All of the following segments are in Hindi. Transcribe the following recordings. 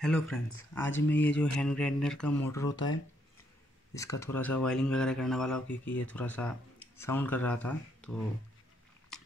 हेलो फ्रेंड्स, आज मैं ये जो हैंड ग्राइंडर का मोटर होता है इसका थोड़ा सा वायरिंग वगैरह करने वाला हूँ, क्योंकि ये थोड़ा सा साउंड कर रहा था। तो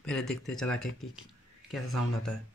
पहले देखते चला के कि कैसा साउंड आता है।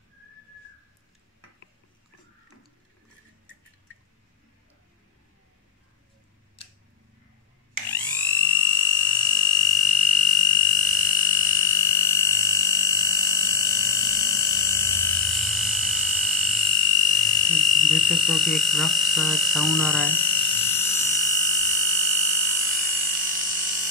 देख सकते हो कि एक रफ सा एक साउंड आ रहा है।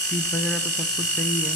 स्पीड वगैरह तो सब कुछ सही है।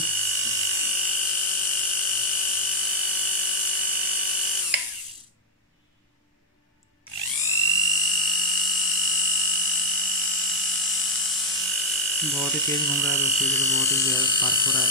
बहुत ही तेज घूम रहा है दोस्तों, इधर बहुत ही ज़्यादा स्पार्क हो रहा है।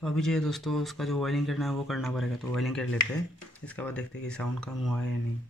तो अभी जो है दोस्तों, उसका जो वायरिंग करना है वो करना पड़ेगा। तो वायरिंग कर लेते हैं, इसके बाद देखते हैं कि साउंड कम हुआ है या नहीं।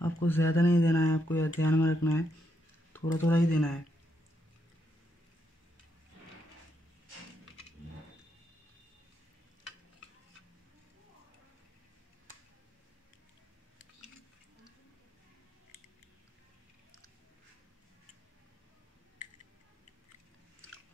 आपको ज़्यादा नहीं देना है, आपको यह ध्यान में रखना है, थोड़ा थोड़ा ही देना है।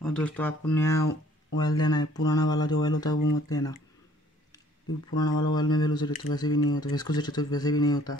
और दोस्तों, आपको नया ऑयल देना है, पुराना वाला जो ऑयल होता है वो मत देना, क्योंकि पुराना वाला ऑयल में वेलोसिटी तो वैसे भी नहीं होता, विस्कोसिटी तो वैसे भी नहीं होता।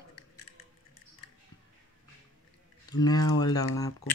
तो नया ऑयल डालना है आपको।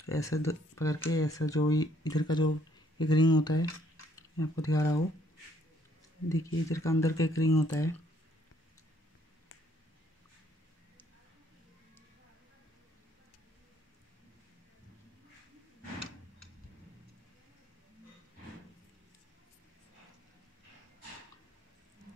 तो ऐसे पकड़ के, ऐसा जो इधर का जो एक रिंग होता है, मैं आपको दिखा रहा हूँ, देखिए इधर का अंदर का एक रिंग होता है।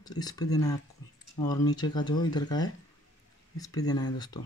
तो इस पे देना है आपको, और नीचे का जो इधर का है इस पे देना है दोस्तों।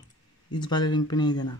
इस वाले रिंग पे नहीं देना,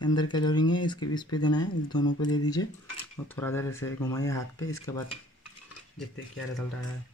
अंदर का जो रिंग है इसके इस पे देना है। इस दोनों पे दे दीजिए और थोड़ा देर ऐसे घुमाइए हाथ पे। इसके बाद देखते हैं क्या रिजल्ट रहा है।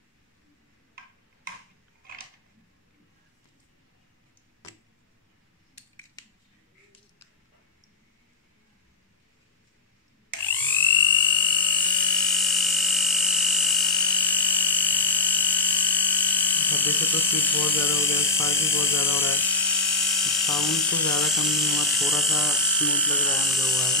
अब देखे तो स्पीड बहुत ज़्यादा हो गया, स्पार्क भी बहुत ज़्यादा हो रहा है। साउंड तो ज़्यादा कम नहीं हुआ, थोड़ा सा स्मूथ लग रहा है मुझे हुआ है।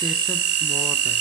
टेस्ट बहुत है।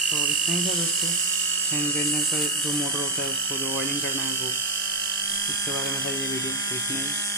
तो इतना ही था दोस्तों, हैंड ग्राइंडर का जो मोटर होता है उसको जो वायरिंग करना है वो, इसके बारे में था ये वीडियो। तो इतना ही।